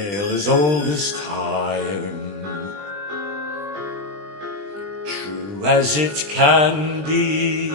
tale as old as time, true as it can be.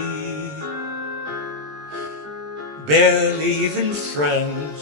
Barely even friends,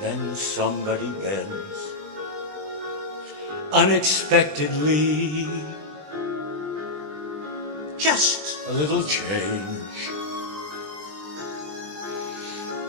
then somebody bends unexpectedly. Just a little change,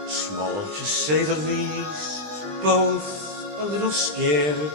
small to say the least, both a little scared,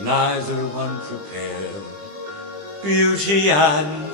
neither one prepared. Beauty and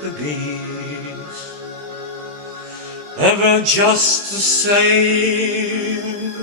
the Beast, ever just the same,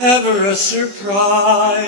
ever a surprise,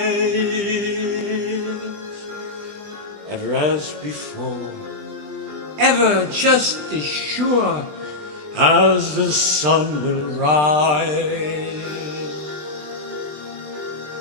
ever as before, ever just as sure as the sun will rise.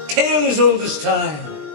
Tale as old as time,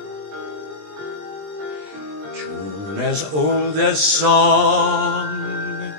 tune as old as song,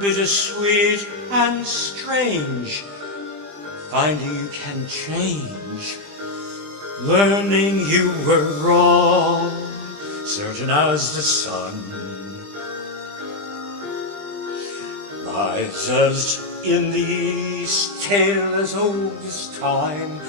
bittersweet and strange, finding you can change, learning you were wrong, certain as the sun rises in the east. Tale as old as time,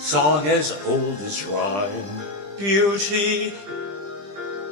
song as old as rhyme, Beauty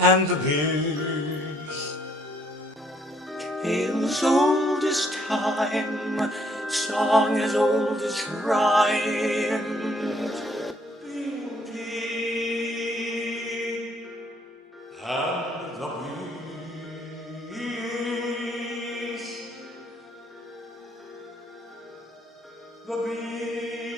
and the Beast. Tale as old as time, song as old as rhyme,